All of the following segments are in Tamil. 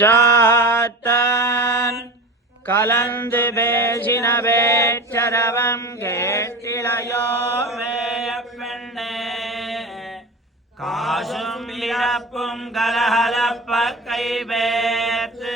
சாத்தன் கலந்து பேசின வேற்றரவம் கேட்டிளையோ பெண்ணே காசும் இறப்பும் கலகலப்ப கைவேத்து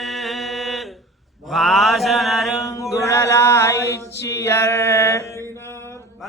வாசனருங்குழலாய்ச்சியர்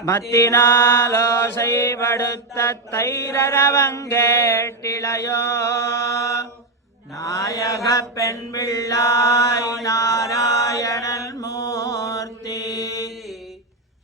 மத்தினாலோசைப்படுத்த தைரரவங்கேட்டிளையோ நாயக பெண் பிள்ளாய் நாராயணன் மூர்த்தி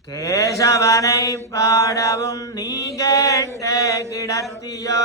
கேசவனை பாடவும் நீ கேட்ட கிடத்தியோ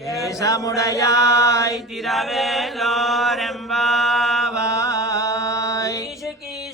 கேசமுடையாய் திரவேலோரெம்பாவாய்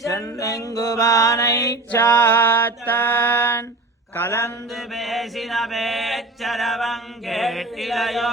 சென்றெங்குவானை சாத்தன் கலந்து பேசின பேச்சரவங்கேட்டிலையோ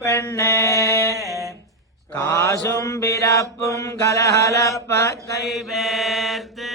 பெண்ணே காசும் பிறப்பும் கலகலப்ப கைவேர்த்து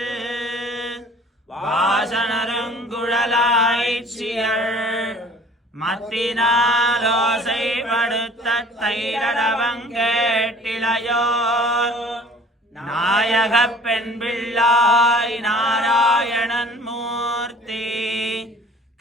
வாசனருங்குழலாய்ச்சியர் மத்தினாலோசைப்படுத்த தைரடவங்கேட்டிலையோ நாயக பெண் பிள்ளாய் நாராயணன் மூர்த்தி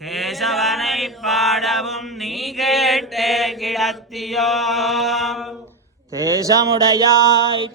கேசவனை பாடவும் நீ கேட்டே கிடத்தியோ தேசமுடையாய்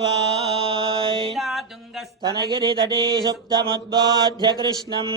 திரவேலோரெம்பாவாய் துங்கஸ்தனகிரிதடே சுப்தமுத்போத்ய கிருஷ்ணம்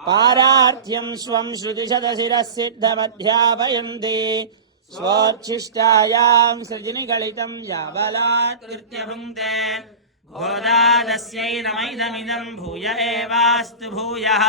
பாரார்த்தியம் ஸ்வம் ஸ்ருதிசதசிரசித்தமத்யாபயந்தி ஸ்வோச்சிஷ்டாயாம் சஜினிகலிதம் யாவலாத் கிருத்யபுங்க்தே கோதாதஸ்யை நமைதமிதம் பூய ஏவாஸ்து பூயः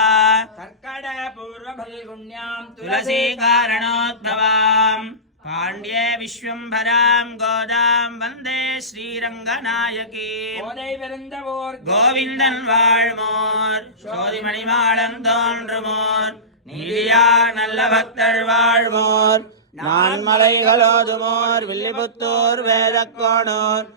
கர்க்கட பூர்வபல்குண்யாம் துளசி காரணோத்பவாம் பாண்ட்யே விஸ்வம்பராம் கோதாம் வந்தே ஸ்ரீரங்கநாயகி கோதை பிறந்தவோர் கோவிந்தன் வாழ்மோர் சோதிமணிமாடன் தோன்றுமோர் நீதியா நல்ல பக்தர் வாழ்மோர் நான்மலைகளோதுமோர் வில்லிபுத்தூர் வேதக்கோணூர்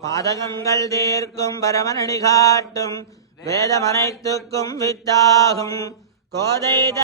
பாதகங்கள் தீர்க்கும் பரமனடி காட்டும் வேதமனைத்துக்கும் வித்தாகும் கோதை